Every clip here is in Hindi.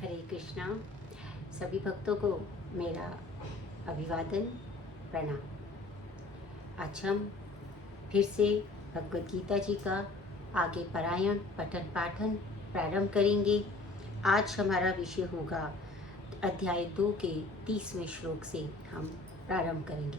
हरे कृष्णा। सभी भक्तों को मेरा अभिवादन, प्रणाम। आज हम फिर से भगवद गीता जी का आगे पारायण पठन पाठन प्रारंभ करेंगे। आज हमारा विषय होगा अध्याय 2 के 30वें श्लोक से हम प्रारंभ करेंगे,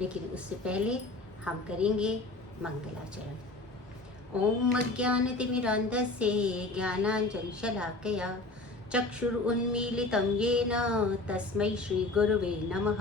लेकिन उससे पहले हम करेंगे मंगलाचरण। ओम अज्ञानतिमिरान्धस्य ज्ञानाञ्जनशलाकया चक्षुरुन्मीलितं येन तस्मै श्रीगुरुवे नमः।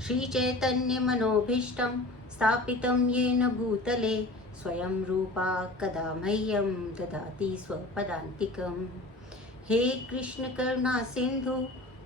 श्रीचैतन्यमनोभीष्टं स्थापितं येन भूतले स्वयं रूपा कदा मह्यं ददाति स्वपदान्तिकम्। हे कृष्ण करुणा सिंधु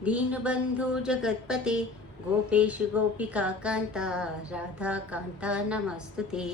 दीनबंधु जगतपते गोपेश गोपिका कांता राधा कांता नमस्तुते।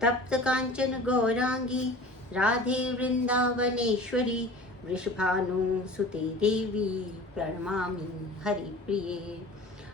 तप्त कांचन गौरांगी राधे वृंदावनेश्वरी वृषभानुसुते देवी प्रणमामि हरिप्रिये।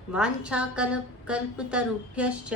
वाञ्छाकल्पतरुभ्यश्च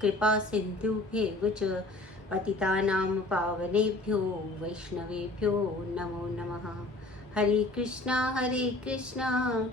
कृपा सिन्धुभ्येव च पतितानां पावनेभ्यो वैष्णवेभ्यो नमो नमः। हरे कृष्णा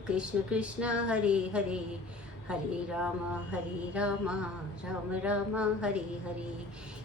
कृष्ण कृष्ण हरे हरे, हरे राम राम राम हरे हरे।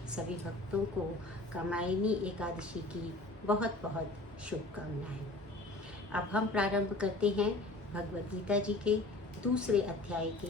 सभी भक्तों को कामायनी एकादशी की बहुत बहुत शुभकामनाएं। अब हम प्रारंभ करते हैं भगवद गीता जी के दूसरे अध्याय के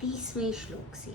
30वें श्लोक से।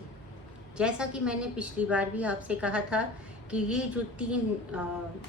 जैसा कि मैंने पिछली बार भी आपसे कहा था कि ये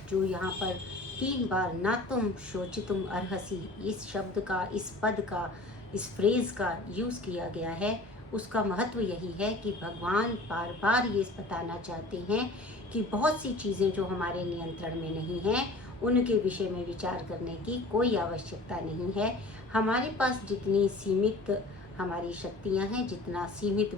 जो यहाँ पर 3 बार ना तुम शोचितुम अर्हसि, इस शब्द का, इस पद का, इस फ्रेज का यूज़ किया गया है, उसका महत्व यही है कि भगवान बार बार ये बताना चाहते हैं कि बहुत सी चीज़ें जो हमारे नियंत्रण में नहीं हैं उनके विषय में विचार करने की कोई आवश्यकता नहीं है। हमारे पास जितनी सीमित हमारी शक्तियां हैं, जितना सीमित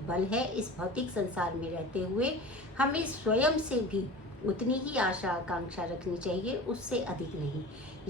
बल है इस भौतिक संसार में रहते हुए, हमें स्वयं से भी उतनी ही आशा आकांक्षा रखनी चाहिए, उससे अधिक नहीं।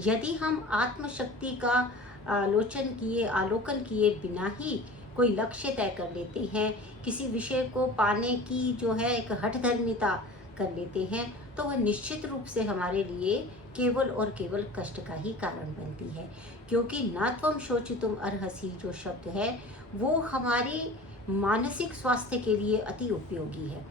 यदि हम आत्मशक्ति का आलोकन किए बिना ही कोई लक्ष्य तय कर लेते हैं, किसी विषय को पाने की जो है एक हठधर्मिता कर लेते हैं, तो वह निश्चित रूप से हमारे लिए केवल और केवल कष्ट का ही कारण बनती है। क्योंकि ना त्वम शोचितुम अर्हसि जो शब्द है वो हमारे मानसिक स्वास्थ्य के लिए अति उपयोगी है।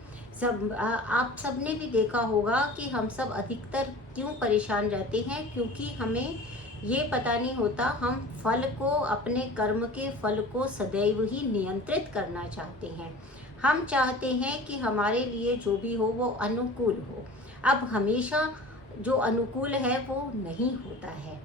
आप सब ने भी देखा होगा कि हम सब अधिकतर क्यों परेशान रहते हैं, क्योंकि हमें ये पता नहीं होता, हम फल को, अपने कर्म के फल को सदैव ही नियंत्रित करना चाहते हैं। हम चाहते हैं कि हमारे लिए जो भी हो वो अनुकूल हो। अब हमेशा जो अनुकूल है वो नहीं होता है,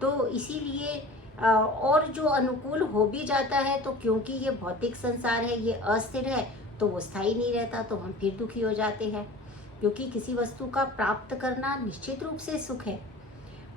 तो इसीलिए और जो अनुकूल हो भी जाता है तो क्योंकि ये भौतिक संसार है, ये अस्थिर है, तो वो स्थायी नहीं रहता, तो हम फिर दुखी हो जाते हैं। क्योंकि किसी वस्तु का प्राप्त करना निश्चित रूप से सुख है,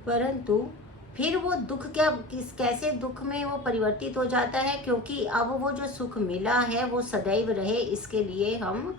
परंतु फिर वो दुख कैसे दुख में वो परिवर्तित हो जाता है, क्योंकि अब वो जो सुख मिला है वो सदैव रहे, इसके लिए हम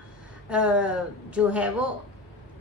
जो है वो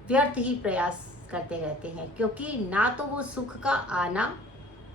व्यर्थ ही प्रयास करते रहते हैं। क्योंकि ना तो वो सुख का आना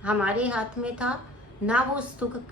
हमारे हाथ में था, ना वो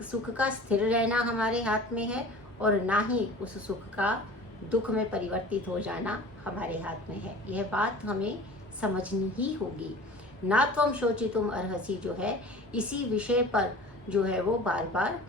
सुख का स्थिर रहना हमारे हाथ में है, और ना ही उस सुख का दुख में परिवर्तित हो जाना हमारे हाथ में है। यह बात हमें समझनी ही होगी। ना त्वम शोचितुम अर्हसि जो है, इसी विषय पर जो है वो बार बार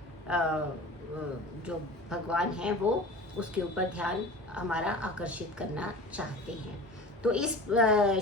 जो भगवान हैं वो उसके ऊपर ध्यान हमारा आकर्षित करना चाहते हैं। तो इस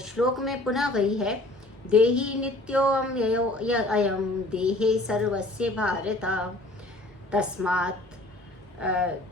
श्लोक में पुनः वही है, देहि नित्योऽयम् अयं देहे सर्वस्य भारता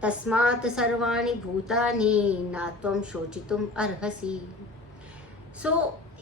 तस्मात् सर्वाणि भूतानि न त्वं शोचितुम् अर्हसि।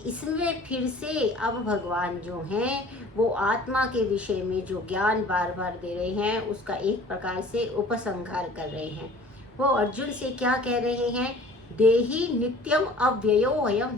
इसमें फिर से अब भगवान जो हैं वो आत्मा के विषय में जो ज्ञान बार बार दे रहे हैं उसका एक प्रकार से उपसंहार कर रहे हैं। वो अर्जुन से क्या कह रहे हैं, देहि नित्यम अव्ययो अयम,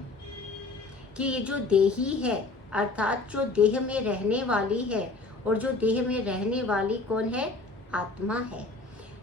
कि ये जो देही है अर्थात जो देह में रहने वाली है, और जो देह में रहने वाली कौन है, आत्मा है।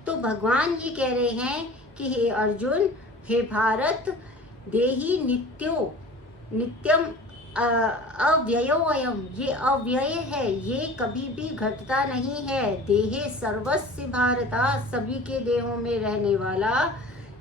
तो भगवान ये कह रहे हैं कि हे अर्जुन, हे भारत, देही नित्यम अव्ययो अयम, ये अव्यय है, ये कभी भी घटता नहीं है। देहे सर्वस्य भारता, सभी के देहों में रहने वाला,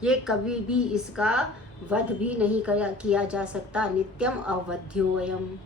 ये कभी भी इसका वध भी नहीं किया जा सकता। नित्यम अवध्योयम,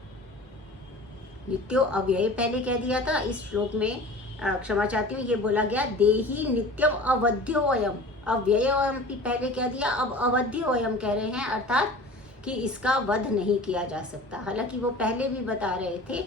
नित्यो अव्यय पहले कह दिया था इस श्लोक में, क्षमा चाहती हूँ, ये बोला गया देही नित्यम अवध्योयम, अव्ययोयम भी पहले कह दिया, अब अवध्योयम कह रहे हैं, अर्थात कि इसका वध नहीं किया जा सकता। हालांकि वो पहले भी बता रहे थे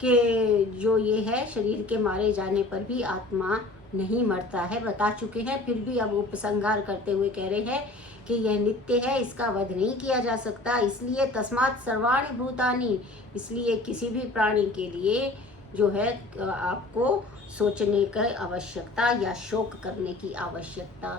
कि जो ये है शरीर के मारे जाने पर भी आत्मा नहीं मरता है, बता चुके हैं, फिर भी अब उपसंहार करते हुए कह रहे हैं कि यह नित्य है, इसका वध नहीं किया जा सकता। इसलिए तस्मात् सर्वाणि भूतानि, इसलिए किसी भी प्राणी के लिए जो है आपको सोचने की आवश्यकता या शोक करने की आवश्यकता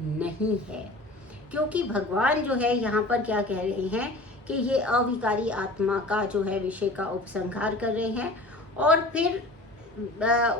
नहीं है, क्योंकि भगवान जो है यहाँ पर क्या कह रहे हैं कि ये अविकारी आत्मा का जो है विषय का उपसंहार कर रहे हैं। और फिर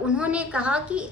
उन्होंने कहा कि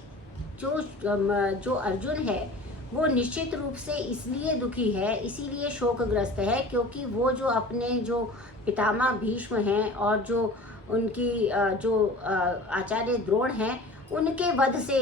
जो अर्जुन है वो निश्चित रूप से इसलिए दुखी है, इसीलिए शोकग्रस्त है, क्योंकि वो जो अपने जो पितामह भीष्म हैं और जो उनकी जो आचार्य द्रोण हैं, उनके वध से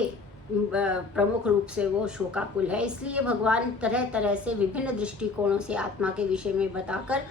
प्रमुख रूप से वो शोकाकुल है। इसलिए भगवान तरह तरह से विभिन्न दृष्टिकोणों से आत्मा के विषय में बताकर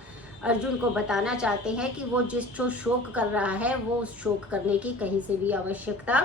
अर्जुन को बताना चाहते हैं कि वो जो शोक कर रहा है वो शोक करने की कहीं से भी आवश्यकता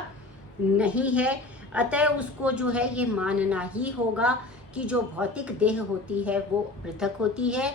नहीं है। अतः उसको जो है ये मानना ही होगा कि जो भौतिक देह होती है वो पृथक होती है।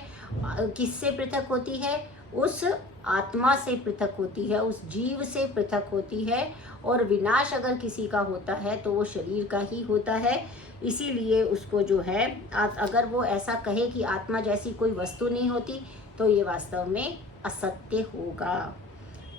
किससे पृथक होती है? उस आत्मा से पृथक होती है, उस जीव से पृथक होती है। और विनाश अगर किसी का होता है तो वो शरीर का ही होता है। इसीलिए उसको जो है अगर वो ऐसा कहे कि आत्मा जैसी कोई वस्तु नहीं होती तो ये वास्तव में असत्य होगा,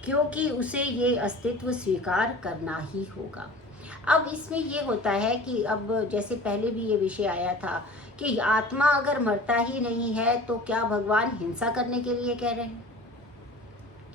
क्योंकि उसे ये अस्तित्व स्वीकार करना ही होगा। अब इसमें ये होता है कि अब जैसे पहले भी ये विषय आया था कि आत्मा अगर मरता ही नहीं है तो क्या भगवान हिंसा करने के लिए कह रहे हैं?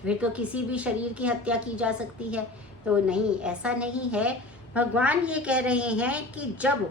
फिर तो किसी भी शरीर की हत्या की जा सकती है। तो नहीं, ऐसा नहीं है। भगवान ये कह रहे हैं कि जब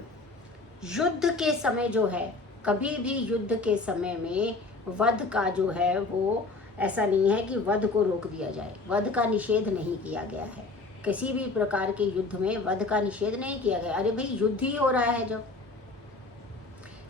युद्ध के समय जो है, कभी भी युद्ध के समय में वध का जो है वो ऐसा नहीं है कि वध को रोक दिया जाए, वध का निषेध नहीं किया गया है। किसी भी प्रकार के युद्ध में वध का निषेध नहीं किया गया। अरे भाई, युद्ध ही हो रहा है, जब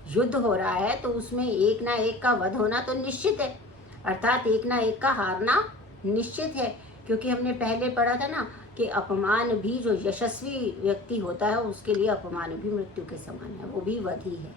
युद्ध हो रहा है तो उसमें एक ना एक का वध होना तो निश्चित है, अर्थात एक ना एक का हारना निश्चित है। क्योंकि हमने पहले पढ़ा था ना कि अपमान भी, जो यशस्वी व्यक्ति होता है उसके लिए अपमान भी मृत्यु के समान है, वो भी वध ही है।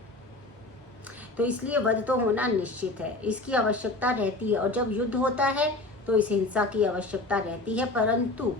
तो इसलिए वध तो होना निश्चित है, इसकी आवश्यकता रहती है। और जब युद्ध होता है तो इस हिंसा की आवश्यकता रहती है, परंतु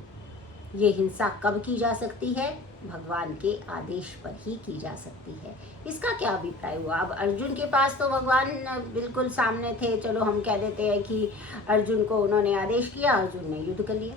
ये हिंसा कब की जा सकती है? भगवान के आदेश पर ही की जा सकती है। इसका क्या अभिप्राय हुआ? अब अर्जुन के पास तो भगवान बिल्कुल सामने थे, चलो हम कह देते हैं कि अर्जुन को उन्होंने आदेश किया, अर्जुन ने युद्ध कर लिया।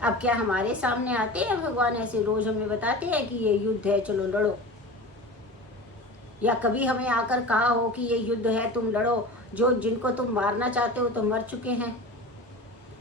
अब क्या हमारे सामने आते हैं भगवान ऐसे, रोज हमें बताते हैं कि ये युद्ध है, चलो लड़ो? या कभी हमें आकर कहा हो कि ये युद्ध है, तुम लड़ो, जो जिनको तुम मारना चाहते हो तो मर चुके हैं?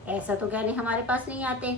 ऐसा तो कहने हमारे पास नहीं आते।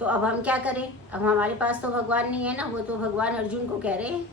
तो अब हम क्या करें? अब हमारे पास तो भगवान नहीं है ना, वो तो भगवान अर्जुन को कह रहे हैं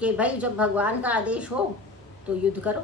कि भाई जब भगवान का आदेश हो तो युद्ध करो,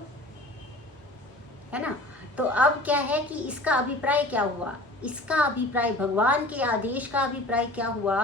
है ना। तो अब क्या है कि इसका अभिप्राय क्या हुआ? इसका अभिप्राय, भगवान के आदेश का अभिप्राय क्या हुआ?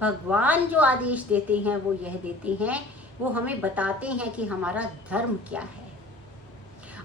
भगवान जो आदेश देते हैं वो यह देते हैं, वो हमें बताते हैं कि हमारा धर्म क्या है।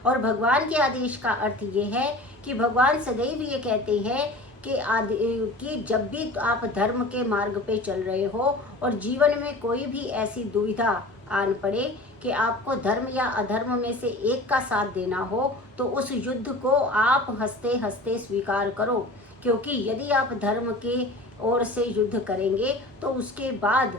और भगवान के आदेश का अर्थ ये है कि भगवान सदैव ये कहते हैं कि जब भी आप धर्म के मार्ग पे चल रहे हो और जीवन में कोई भी ऐसी दुविधा आन पड़े कि आपको धर्म या अधर्म में से एक का साथ देना हो, तो उस युद्ध को आप हंसते हंसते स्वीकार करो। क्योंकि यदि आप धर्म के ओर से युद्ध करेंगे तो उसके बाद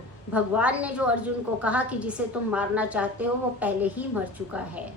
भगवान ने जो अर्जुन को कहा कि जिसे तुम मारना चाहते हो वो पहले ही मर चुका है।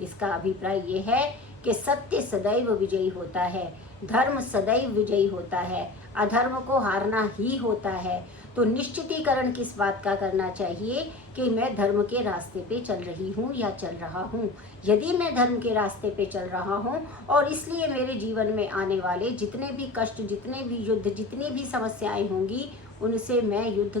इसका अभिप्राय ये है कि सत्य सदैव विजयी होता है, धर्म सदैव विजयी होता है, अधर्म को हारना ही होता है। तो निश्चितीकरण किस बात का करना चाहिए कि मैं धर्म के रास्ते पे चल रही हूँ या चल रहा हूँ। यदि मैं धर्म के रास्ते पे चल रहा हूँ और इसलिए मेरे जीवन में आने वाले जितने भी कष्ट, जितने भी युद्ध, जितनी भी समस्याएं होंगी, उनसे मैं युद्ध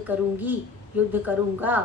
करूँगी, युद्ध करूँगा।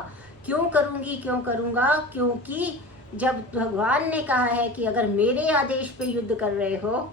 क्यों करूँगी, क्यों करूँगा? क्योंकि जब भगवान ने कहा है कि अगर मेरे आदेश पे युद्ध कर रहे हो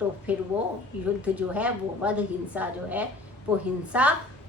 तो फिर वो युद्ध जो है, वो वध, हिंसा जो है, वो हिंसा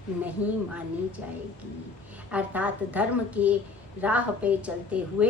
नहीं मानी जाएगी। अर्थात धर्म के राह पे चलते हुए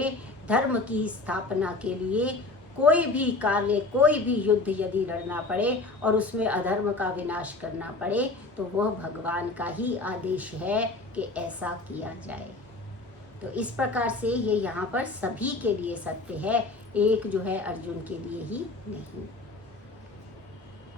धर्म की स्थापना के लिए कोई भी कार्य, कोई भी युद्ध यदि लड़ना पड़े और उसमें अधर्म का विनाश करना पड़े तो वह भगवान का ही आदेश है कि ऐसा किया जाए। तो इस प्रकार से ये यहाँ पर सभी के लिए सत्य है, एक जो है अर्जुन के लिए ही नहीं।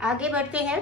आगे बढ़ते हैं।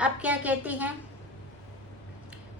अब क्या कहते हैं,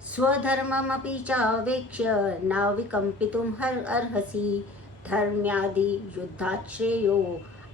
स्वधर्ममपि चावेक्ष्य न विकम्पितुं अर्हसि धर्म्यादि युद्धात् श्रेयो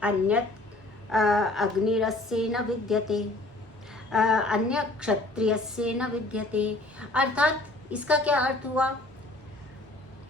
अन्यत् अग्निरस्य न विद्यते अन्य क्षत्रियस्य न विद्यते। अर्थात इसका क्या अर्थ हुआ,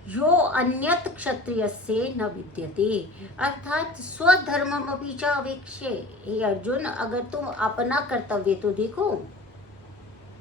यो अन्यत क्षत्रियस्य न विद्यते, अर्थात स्वधर्ममपि चावेक्ष्य। हे अर्जुन, अगर तुम अपना कर्तव्य तो देखो,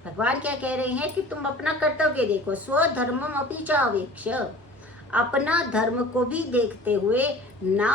भगवान क्या कह रहे हैं कि तुम अपना कर्तव्य देखो, स्वधर्ममपि चावेक्ष्य, अपना धर्म को भी देखते हुए, ना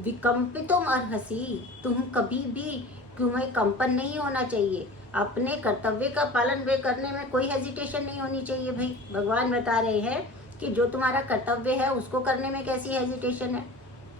विकम्पितुम अर्हसि, तुम कभी भी तुम्हें कंपन नहीं होना चाहिए, अपने कर्तव्य का पालन वे करने में कोई हेजिटेशन नहीं होनी चाहिए। भाई भगवान बता रहे हैं कि जो तुम्हारा कर्तव्य है उसको करने में कैसी हेजिटेशन है,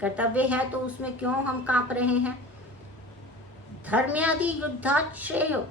कर्तव्य है तो उसमें क्यों हम कांप रहे हैं। धर्म्यादि युद्धात् श्रेयो,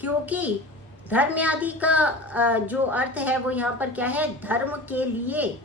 क्योंकि धर्म्यादि का जो अर्थ है वो यहाँ पर क्या है, धर्म के लिए,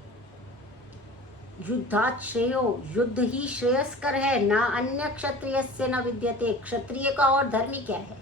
युद्धात् श्रेयो, युद्ध ही श्रेयस्कर है, ना अन्य क्षत्रियस्य न विद्यते, क्षत्रिय का और धर्मी क्या है।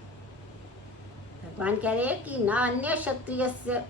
भगवान कह रहे हैं कि ना अन्य क्षत्रियस्य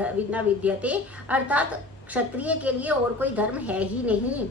न विद्यते, अर्थात क्षत्रिय के लिए और कोई धर्म है ही नहीं।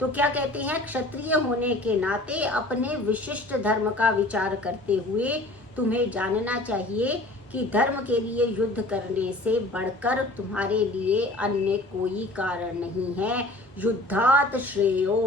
तो क्या कहते हैं, क्षत्रिय होने के नाते अपने विशिष्ट धर्म का विचार करते हुए तुम्हें जानना चाहिए कि धर्म के लिए युद्ध करने से बढ़कर तुम्हारे लिए अन्य कोई कारण नहीं है। युद्धात् श्रेयो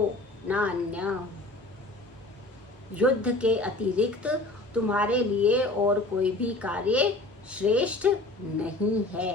न अन्य, युद्ध के अतिरिक्त तुम्हारे लिए और कोई भी कार्य श्रेष्ठ नहीं है।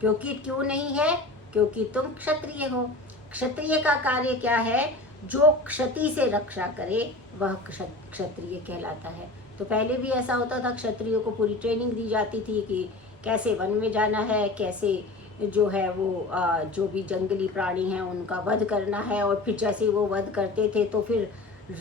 क्योंकि क्यों नहीं है, क्योंकि तुम क्षत्रिय हो। क्षत्रिय का कार्य क्या है, जो क्षति से रक्षा करे वह क्षत्रिय कहलाता है। तो पहले भी ऐसा होता था, क्षत्रियों को पूरी ट्रेनिंग दी जाती थी कि कैसे वन में जाना है, कैसे जो है वो जो भी जंगली प्राणी हैं उनका वध करना है, और फिर जैसे वो वध करते थे तो फिर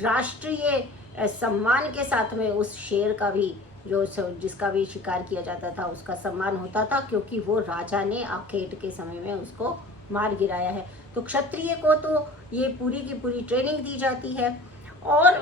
राष्ट्रीय सम्मान के साथ में उस शेर का भी, जो जिसका भी शिकार किया जाता था उसका सम्मान होता था, क्योंकि वो राजा ने आखेट के समय में उसको मार गिराया है। तो क्षत्रिय को तो ये पूरी की पूरी ट्रेनिंग दी जाती है। और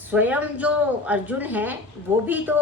स्वयं जो अर्जुन हैं वो भी तो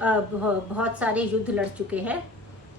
बहुत सारे युद्ध लड़ चुके हैं,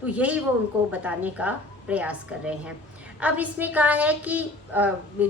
तो यही वो उनको बताने का प्रयास कर रहे हैं। अब इसमें कहा है कि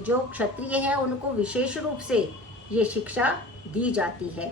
जो क्षत्रिय है उनको विशेष रूप से ये शिक्षा दी जाती है।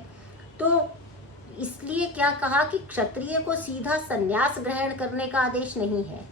तो इसलिए क्या कहा कि क्षत्रिय को सीधा संन्यास ग्रहण करने का आदेश नहीं है,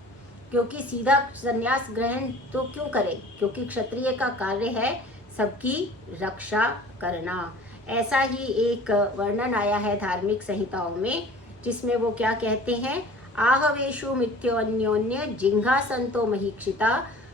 क्योंकि सीधा संन्यास ग्रहण तो क्यों करे, क्योंकि क्षत्रिय का कार्य है सबकी रक्षा करना। ऐसा ही एक वर्णन आया है धार्मिक संहिताओं में, जिसमें वो क्या कहते हैं, आहवेशु मिथ्योन्योन्य जिंघासंतो महीक्षिता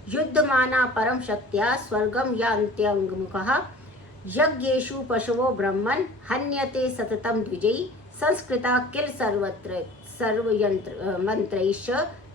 युद्धमाना परम शक्त्या स्वर्गम यान्त्यंगमुखः यज्ञेषु पशवो ब्रह्मन् हन्यते सततम द्विजयी संस्कृता किल सर्वत्र सर्वयंत्र मंत्रैश्च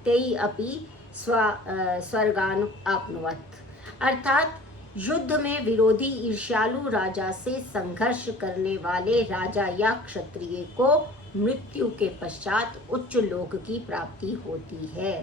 तेई अपि स्वर्गानु आप्नुवत्। अर्थात युद्ध में विरोधी ईर्ष्यालु राजा से संघर्ष करने वाले राजा या क्षत्रिय को मृत्यु के पश्चात उच्च लोक की प्राप्ति होती है।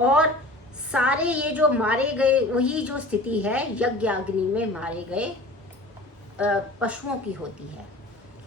और सारे ये जो मारे गए, वही जो स्थिति है यज्ञ अग्नि में मारे गए पशुओं की होती है।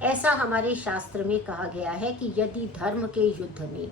ऐसा हमारे शास्त्र में कहा गया है कि यदि धर्म के युद्ध में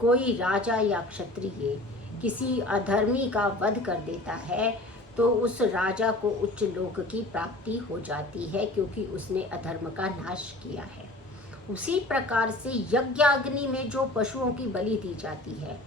कोई राजा या क्षत्रिय किसी अधर्मी का वध कर देता है तो उस राजा को उच्च लोक की प्राप्ति हो जाती है, क्योंकि उसने अधर्म का नाश किया है। उसी प्रकार से यज्ञाग्नि में जो पशुओं की बलि दी जाती है,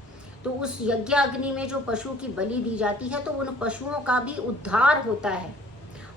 तो उस यज्ञाग्नि में जो पशु की बलि दी जाती है तो उन पशुओं का भी उद्धार होता है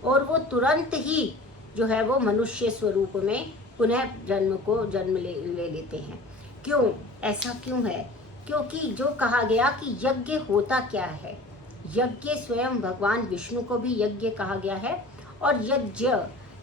और वो तुरंत ही जो है वो मनुष्य स्वरूप में पुनः जन्म ले लेते हैं। क्यों, ऐसा क्यों है? क्योंकि जो कहा गया कि यज्ञ होता क्या है, यज्ञ स्वयं भगवान विष्णु को भी यज्ञ कहा गया है, और यज्ञ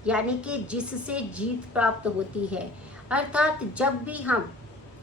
यानी कि जिससे जीत प्राप्त होती है। अर्थात जब भी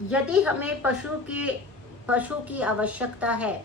यदि हमें पशु की आवश्यकता है,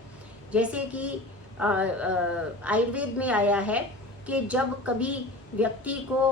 जैसे कि आयुर्वेद में आया है कि जब कभी व्यक्ति को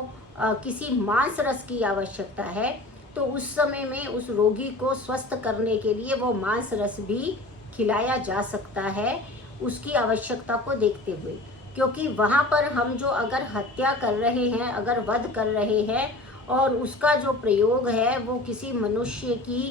किसी मांस रस की आवश्यकता है तो उस समय में उस रोगी को स्वस्थ करने के लिए वो मांस रस भी खिलाया जा सकता है, उसकी आवश्यकता को देखते हुए। क्योंकि वहाँ पर हम जो अगर हत्या कर रहे हैं, अगर वध कर रहे हैं और उसका जो प्रयोग है वो किसी मनुष्य की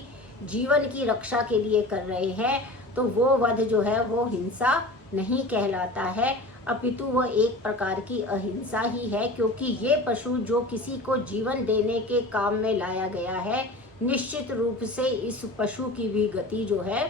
जीवन की रक्षा के लिए कर रहे हैं, तो वो वध जो है वो हिंसा नहीं कहलाता है, अपितु वह एक प्रकार की अहिंसा ही है। क्योंकि ये पशु जो किसी को जीवन देने के काम में लाया गया है, निश्चित रूप से इस पशु की भी गति जो है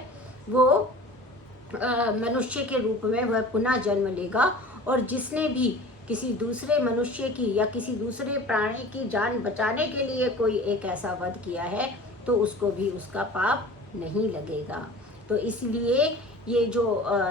वो मनुष्य के रूप में वह पुनः जन्म लेगा। और जिसने भी किसी दूसरे मनुष्य की या किसी दूसरे प्राणी की जान बचाने के लिए कोई एक ऐसा वध किया है तो उसको भी उसका पाप नहीं लगेगा। तो इसलिए ये जो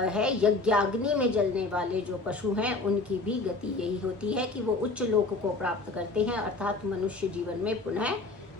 है यज्ञाग्नि में जलने वाले जो पशु हैं उनकी भी गति यही होती है कि वो उच्च लोक को प्राप्त करते हैं, अर्थात मनुष्य जीवन में पुनः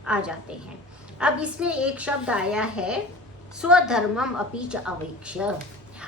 आ जाते हैं। अब इसमें एक शब्द आया है स्वधर्मम अपि च अवेक्ष्य।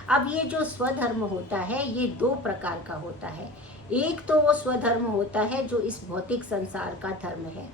अब ये जो स्वधर्म होता है ये दो प्रकार का होता है। एक तो वो स्वधर्म होता है जो इस भौतिक संसार का धर्म है,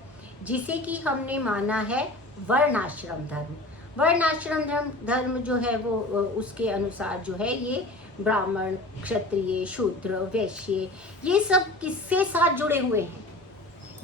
जिसे कि हमने माना है वर्णाश्रम धर्म। वर्णाश्रम धर्म जो है वो उसके अनुसार जो है ये ब्राह्मण, क्षत्रिय, शूद्र, वैश्य, ये सब किससे साथ जुड़े हुए हैं?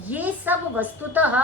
ये सब वस्तुतः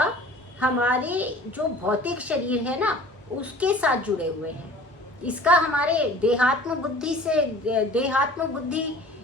हमारे जो भौतिक शरीर है ना उसके साथ जुड़े हुए हैं। इसका हमारे देहात्म बुद्धि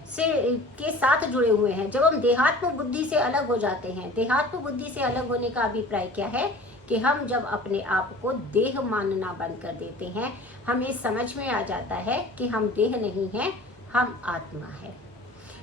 से के साथ जुड़े हुए हैं। जब हम देहात्म बुद्धि से अलग हो जाते हैं, देहात्म बुद्धि से अलग होने का अभिप्राय क्या है कि हम जब अपने आप को देह मानना बंद कर देते हैं, हमें समझ में आ जाता है कि हम देह नहीं हैं, हम आत्मा है।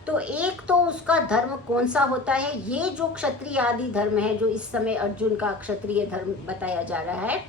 तो एक तो उसका धर्म कौन सा होता है, ये जो क्षत्रिय आदि धर्म है, जो इस समय अर्जुन का क्षत्रिय धर्म बताया जा रहा है,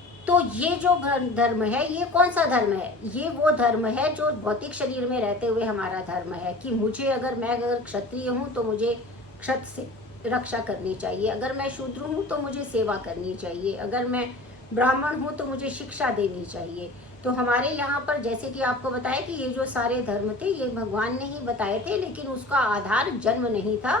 तो ये जो धर्म है ये कौन सा धर्म है? ये वो धर्म है जो भौतिक शरीर में रहते हुए हमारा धर्म है कि मुझे मैं अगर क्षत्रिय हूँ तो मुझे क्षत्र से रक्षा करनी चाहिए, अगर मैं शूद्र हूँ तो मुझे सेवा करनी चाहिए, अगर मैं ब्राह्मण हूँ तो मुझे शिक्षा देनी चाहिए। तो हमारे यहाँ पर जैसे कि आपको बताया कि ये जो सारे धर्म थे ये भगवान ने ही बताए थे, लेकिन उसका आधार जन्म नहीं था,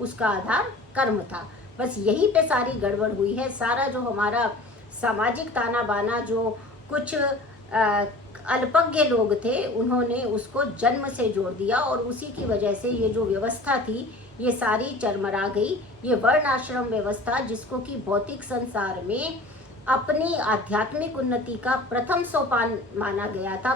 उसका आधार कर्म था। बस यहीं पे सारी गड़बड़ हुई है। सारा जो हमारा सामाजिक ताना बाना जो कुछ अल्पज्ञ लोग थे उन्होंने उसको जन्म से जोड़ दिया और उसी की वजह से ये जो व्यवस्था थी ये सारी चरमरा गई। ये वर्ण आश्रम व्यवस्था जिसको कि भौतिक संसार में अपनी आध्यात्मिक उन्नति का प्रथम सोपान माना गया था,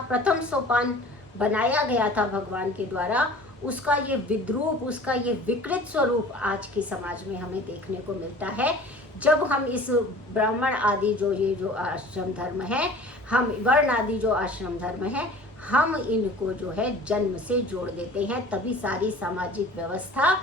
प्रथम सोपान बनाया गया था भगवान के द्वारा, उसका ये विद्रूप, उसका ये विकृत स्वरूप आज के समाज में हमें देखने को मिलता है। जब हम इस ब्राह्मण आदि जो ये जो आश्रम धर्म है, हम वर्ण आदि जो आश्रम धर्म है, हम इनको जो है जन्म से जोड़ देते हैं, तभी सारी सामाजिक व्यवस्था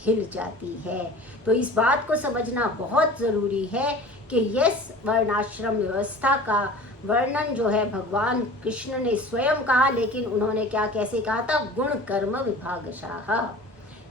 हिल जाती है। तो इस बात को समझना बहुत ज़रूरी है कि यस वर्णाश्रम व्यवस्था का वर्णन जो है भगवान कृष्ण ने स्वयं कहा, लेकिन उन्होंने क्या कैसे कहा था? गुण कर्म विभागशाह।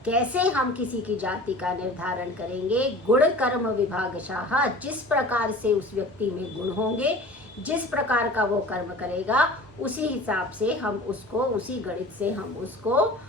कैसे हम किसी की जाति का निर्धारण करेंगे? गुण कर्म विभागशाह। जिस प्रकार से उस व्यक्ति में गुण होंगे, जिस प्रकार का वो कर्म करेगा, उसी हिसाब से हम उसको, उसी गणित से हम उसको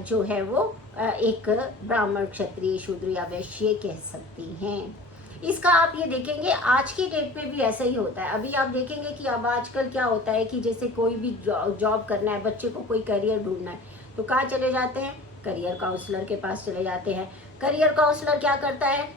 जो है वो एक ब्राह्मण, क्षत्रिय, शूद्र या वैश्य कह सकती हैं। इसका आप ये देखेंगे आज की डेट में भी ऐसा ही होता है। अभी आप देखेंगे कि अब आजकल क्या होता है कि जैसे कोई भी जॉब करना है, बच्चे को कोई करियर ढूंढना है, तो कहाँ चले जाते हैं? करियर काउंसलर के पास चले जाते हैं। करियर काउंसलर क्या करता है,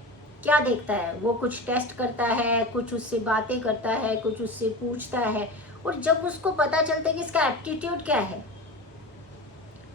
क्या देखता है? वो कुछ टेस्ट करता है, कुछ उससे बातें करता है, कुछ उससे पूछता है, और जब उसको पता चलता है कि इसका एप्टीट्यूड क्या है,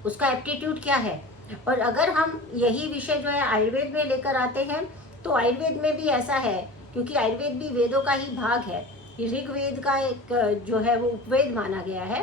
उसका एप्टीट्यूड क्या है, और अगर हम यही विषय जो है आयुर्वेद में लेकर आते हैं तो आयुर्वेद में भी ऐसा है, क्योंकि आयुर्वेद भी वेदों का ही भाग है, ऋग्वेद का एक जो है वो उपवेद माना गया है।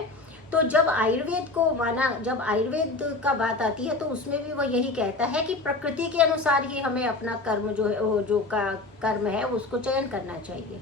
तो जब आयुर्वेद को माना, जब आयुर्वेद का बात आती है तो उसमें भी वो यही कहता है कि प्रकृति के अनुसार ही हमें अपना कर्म जो है वो जो का कर्म है उसको चयन करना चाहिए।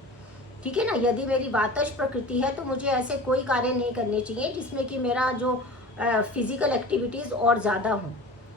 ठीक है ना? यदि मेरी वातज प्रकृति है तो मुझे ऐसे कोई कार्य नहीं करने चाहिए जिसमें कि मेरा जो फिजिकल एक्टिविटीज़ और ज़्यादा हों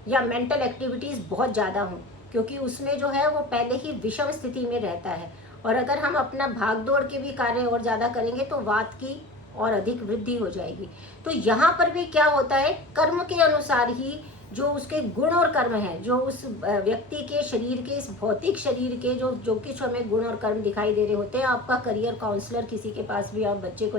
या मेंटल एक्टिविटीज़ बहुत ज़्यादा हों, क्योंकि उसमें जो है वो पहले ही विषम स्थिति में रहता है। और अगर हम अपना भाग दौड़ के भी कार्य और ज़्यादा करेंगे तो वात की और अधिक वृद्धि हो जाएगी। तो यहाँ पर भी क्या होता है, कर्म के अनुसार ही जो उसके गुण और कर्म है, जो उस व्यक्ति के शरीर के, इस भौतिक शरीर के जो कुछ हमें गुण और कर्म दिखाई दे रहे होते हैं। आपका करियर काउंसलर किसी के पास भी आप बच्चे को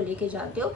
लेके जाते हो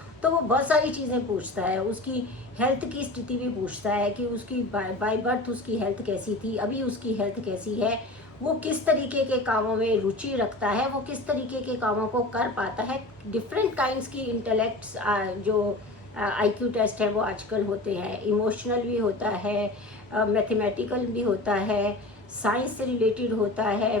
तो वो बहुत सारी चीज़ें पूछता है, उसकी हेल्थ की स्थिति भी पूछता है कि उसकी बाय बर्थ उसकी हेल्थ कैसी थी, अभी उसकी हेल्थ कैसी है, वो किस तरीके के कामों में रुचि रखता है, वो किस तरीके के कामों को कर पाता है। डिफरेंट काइंड्स की इंटेलेक्ट्स जो आईक्यू टेस्ट है वो आजकल होते हैं, इमोशनल भी होता है, मैथमेटिकल भी होता है, साइंस से रिलेटेड होता है,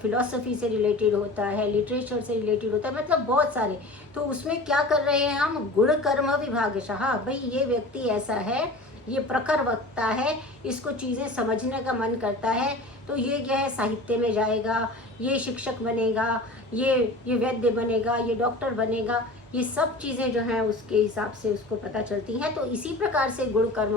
फिलॉसफी से रिलेटेड होता है, लिटरेचर से रिलेटेड होता है, मतलब बहुत सारे। तो उसमें क्या कर रहे हैं हम, गुण कर्म विभागशः, भाई ये व्यक्ति ऐसा है, ये प्रखर वक्ता है, इसको चीज़ें समझने का मन करता है, तो ये क्या है, साहित्य में जाएगा, ये शिक्षक बनेगा, ये वैद्य बनेगा, ये डॉक्टर बनेगा। ये सब चीज़ें जो हैं उसके हिसाब से उसको पता चलती हैं। तो इसी प्रकार से गुण कर्म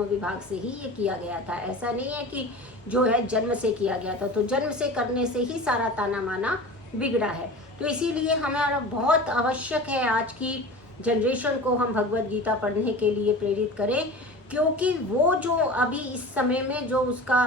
विभाग से ही ये किया गया था। ऐसा नहीं है कि जो है जन्म से किया गया था, तो जन्म से करने से ही सारा ताना माना बिगड़ा है। तो इसीलिए हमारा बहुत आवश्यक है आज की जनरेशन को हम भगवद गीता पढ़ने के लिए प्रेरित करें, क्योंकि वो जो अभी इस समय में जो उसका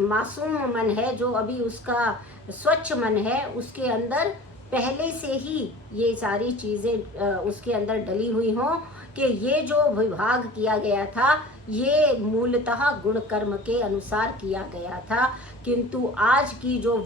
मासूम मन है, जो अभी उसका स्वच्छ मन है, उसके अंदर पहले से ही ये सारी चीज़ें उसके अंदर डली हुई हों कि ये जो विभाग किया गया था ये मूलतः गुण कर्म के अनुसार किया गया था। किंतु आज की जो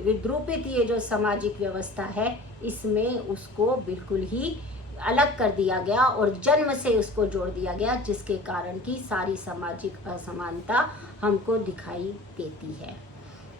विद्रूपित ये जो सामाजिक व्यवस्था है, इसमें उसको बिल्कुल ही अलग कर दिया गया और जन्म से उसको जोड़ दिया गया, जिसके कारण की सारी सामाजिक असमानता हमको दिखाई देती है।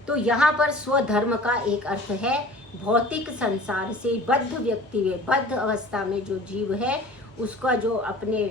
तो यहाँ पर स्वधर्म का एक अर्थ है भौतिक संसार से बद्ध व्यक्ति में, बद्ध अवस्था में जो जीव है उसका जो अपने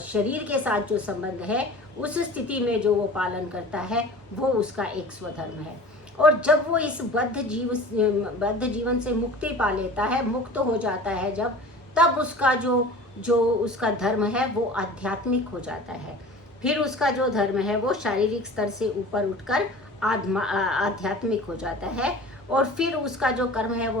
शरीर के साथ जो संबंध है, उस स्थिति में जो वो पालन करता है वो उसका एक स्वधर्म है। और जब वो इस बद्ध जीवन से मुक्ति पा लेता है, मुक्त हो जाता है जब, तब उसका जो उसका धर्म है वो आध्यात्मिक हो जाता है। फिर उसका जो धर्म है वो शारीरिक स्तर से ऊपर उठकर आध्यात्मिक हो जाता है। और फिर उसका जो कर्म है वो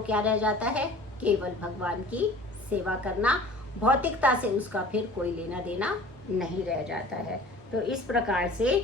क्या रह जाता है, केवल भगवान की सेवा करना। भौतिकता से उसका फिर कोई लेना देना नहीं रह जाता है। तो इस प्रकार से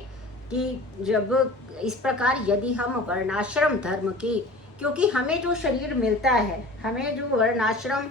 कि जब इस प्रकार यदि हम वर्णाश्रम धर्म की, क्योंकि हमें जो शरीर मिलता है, हमें जो वर्णाश्रम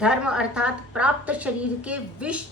धर्म अर्थात प्राप्त शरीर के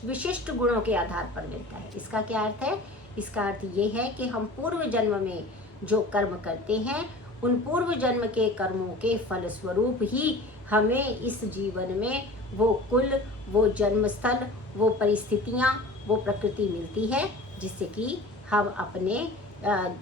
विशिष्ट गुणों के आधार पर मिलता है। इसका क्या अर्थ है, इसका अर्थ ये है कि हम पूर्व जन्म में जो कर्म करते हैं, उन पूर्व जन्म के कर्मों के फल स्वरूप ही हमें इस जीवन में वो कुल, वो जन्म स्थल, वो परिस्थितियाँ, वो प्रकृति मिलती है, जिससे कि हम अपने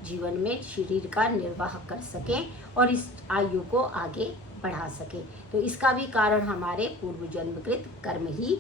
जीवन में शरीर का निर्वाह कर सकें और इस आयु को आगे बढ़ा सकें। तो इसका भी कारण हमारे पूर्व जन्मकृत कर्म ही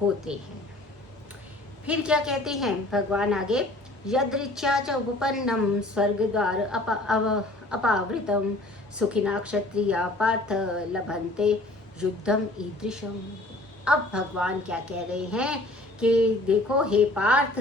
होते हैं। फिर क्या कहते हैं भगवान आगे, यदृच्छा च उपपन्नम स्वर्ग द्वार अपावृतम सुखिना क्षत्रिया पार्थ लभन्ते युद्धम ईदृशम। अब भगवान क्या कह रहे हैं कि देखो हे पार्थ,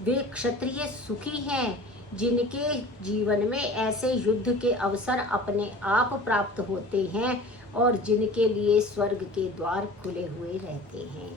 वे क्षत्रिय सुखी हैं जिनके जीवन में ऐसे युद्ध के अवसर अपने आप प्राप्त होते हैं और जिनके लिए स्वर्ग के द्वार खुले हुए रहते हैं।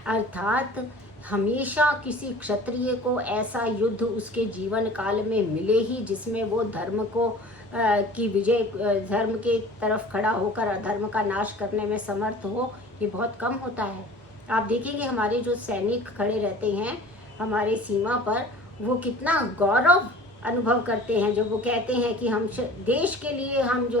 अर्थात हमेशा किसी क्षत्रिय को ऐसा युद्ध उसके जीवन काल में मिले ही जिसमें वो धर्म को की विजय, धर्म के तरफ खड़ा होकर अधर्म का नाश करने में समर्थ हो, ये बहुत कम होता है। आप देखेंगे हमारे जो सैनिक खड़े रहते हैं हमारे सीमा पर, वो कितना गौरव अनुभव करते हैं जब वो कहते हैं कि हम देश के लिए हम जो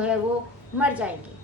है वो मर जाएंगे।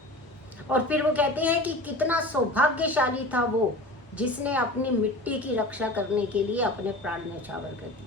और फिर वो कहते हैं कि कितना सौभाग्यशाली था वो जिसने अपनी मिट्टी की रक्षा करने के लिए अपने प्राण न्यौछावर कर दिए।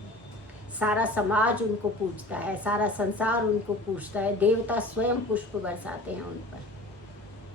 सारा समाज उनको पूजता है, सारा संसार उनको पूजता है, देवता स्वयं पुष्प बरसाते हैं उन पर।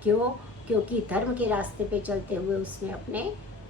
क्यों? क्योंकि धर्म के रास्ते पे चलते हुए उसने अपने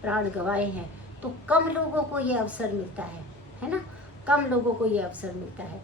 प्राण गंवाए हैं। तो कम लोगों को ये अवसर मिलता है ना, कम लोगों को ये अवसर मिलता है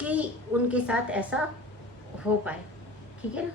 कि उनके साथ ऐसा हो पाए, ठीक है ना।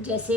जैसे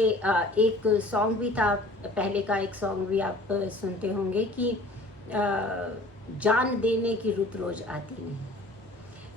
एक सॉन्ग भी था, पहले का एक सॉन्ग भी आप सुनते होंगे कि जान देने की रुत रोज आती नहीं।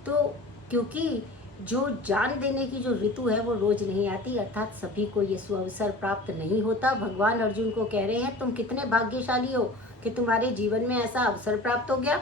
तो क्योंकि जो जान देने की जो ऋतु है वो रोज नहीं आती, अर्थात सभी को ये सुअवसर प्राप्त नहीं होता। भगवान अर्जुन को कह रहे हैं तुम कितने भाग्यशाली हो कि तुम्हारे जीवन में ऐसा अवसर प्राप्त हो गया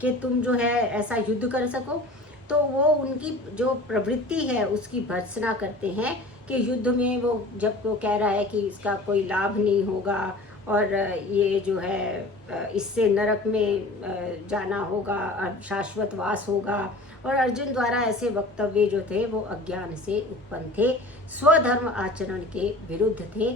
कि तुम जो है ऐसा युद्ध कर सको। तो वो उनकी जो प्रवृत्ति है उसकी भर्त्सना करते हैं कि युद्ध में वो जब वो कह रहा है कि इसका कोई लाभ नहीं होगा और ये जो है इससे नरक में जाना होगा, शाश्वत वास होगा। और अर्जुन द्वारा ऐसे वक्तव्य जो थे वो अज्ञान से उत्पन्न थे, स्वधर्म आचरण के विरुद्ध थे।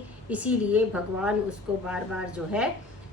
इसीलिए भगवान उसको बार बार जो है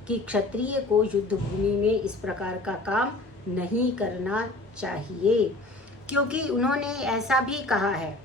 कि क्षत्रिय को युद्ध भूमि में इस प्रकार का काम नहीं करना चाहिए, क्योंकि उन्होंने ऐसा भी कहा है।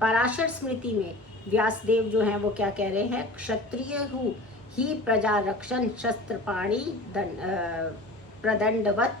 पराशर स्मृति में व्यासदेव जो हैं वो क्या कह रहे हैं, क्षत्रिय हूँ ही प्रजा रक्षण शस्त्र पाणी प्रदंडवत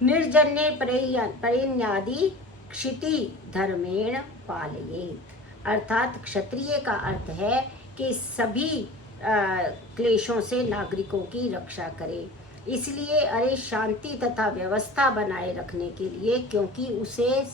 निर्जन्य परिण्यादि क्षिति धर्मेण पालयेत। अर्थात क्षत्रिय का अर्थ है कि सभी क्लेशों से नागरिकों की रक्षा करे। इसलिए अरे शांति तथा व्यवस्था बनाए रखने के लिए, क्योंकि उसे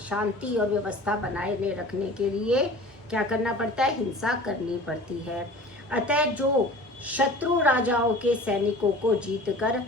शांति और व्यवस्था बनाए रखने के लिए क्या करना पड़ता है, हिंसा करनी पड़ती है। अतः जो शत्रु राजाओं के सैनिकों को जीतकर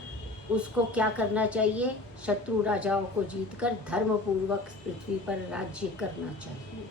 उसको क्या करना चाहिए, शत्रु राजाओं को जीतकर धर्मपूर्वक पृथ्वी पर राज्य करना चाहिए,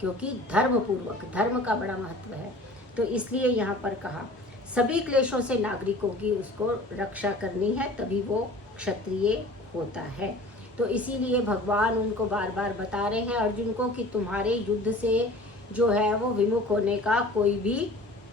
क्योंकि धर्मपूर्वक, धर्म का बड़ा महत्व है। तो इसलिए यहाँ पर कहा सभी क्लेशों से नागरिकों की उसको रक्षा करनी है, तभी वो क्षत्रिय होता है। तो इसीलिए भगवान उनको बार बार बता रहे हैं अर्जुन को कि तुम्हारे युद्ध से जो है वो विमुख होने का कोई भी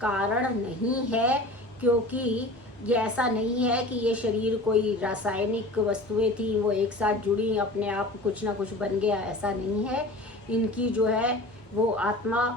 कारण नहीं है, क्योंकि ये ऐसा नहीं है कि ये शरीर कोई रासायनिक वस्तुएं थी, वो एक साथ जुड़ी अपने आप कुछ ना कुछ बन गया, ऐसा नहीं है। इनकी जो है वो आत्मा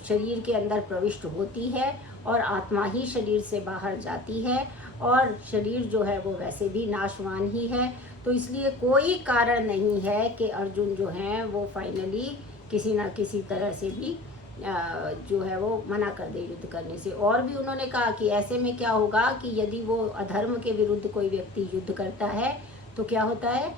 शरीर के अंदर प्रविष्ट होती है और आत्मा ही शरीर से बाहर जाती है, और शरीर जो है वो वैसे भी नाशवान ही है। तो इसलिए कोई कारण नहीं है कि अर्जुन जो हैं वो फाइनली किसी ना किसी तरह से भी जो है वो मना कर दे युद्ध करने से। और भी उन्होंने कहा कि ऐसे में क्या होगा कि यदि वो अधर्म के विरुद्ध कोई व्यक्ति युद्ध करता है तो क्या होता है,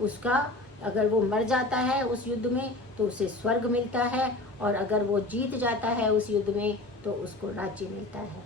उसका अगर वो मर जाता है उस युद्ध में तो उसे स्वर्ग मिलता है, और अगर वो जीत जाता है उस युद्ध में तो उसको राज्य मिलता है।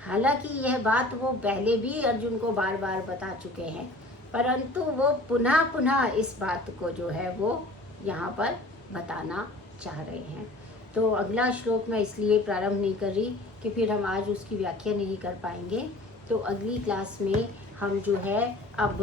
हालांकि यह बात वो पहले भी अर्जुन को बार बार बता चुके हैं, परंतु वो पुनः पुनः इस बात को जो है वो यहाँ पर बताना चाह रहे हैं। तो अगला श्लोक मैं इसलिए प्रारंभ नहीं कर रही कि फिर हम आज उसकी व्याख्या नहीं कर पाएंगे। तो अगली क्लास में हम जो है अब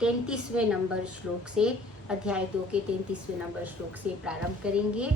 33वें नंबर श्लोक से, अध्याय 2 के 33वें नंबर श्लोक से प्रारंभ करेंगे।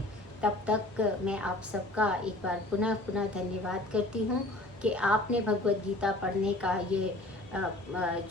तब तक मैं आप सबका एक बार पुनः पुनः धन्यवाद करती हूँ कि आपने भगवद गीता पढ़ने का ये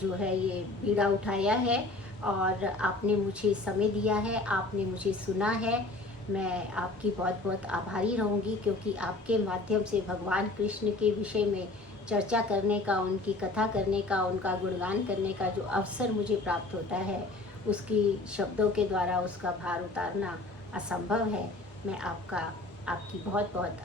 जो है ये बीड़ा उठाया है, और आपने मुझे समय दिया है, आपने मुझे सुना है। मैं आपकी बहुत बहुत आभारी रहूँगी, क्योंकि आपके माध्यम से भगवान कृष्ण के विषय में चर्चा करने का, उनकी कथा करने का, उनका गुणगान करने का जो अवसर मुझे प्राप्त होता है, उसकी शब्दों के द्वारा उसका भार उतारना असंभव है। मैं आपकी बहुत बहुत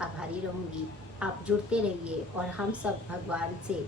आभारी रहूँगी। आप जुड़ते रहिए और हम सब भगवान से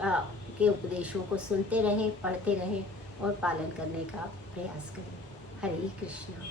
के उपदेशों को सुनते रहें, पढ़ते रहें और पालन करने का प्रयास करें। हरे कृष्णा।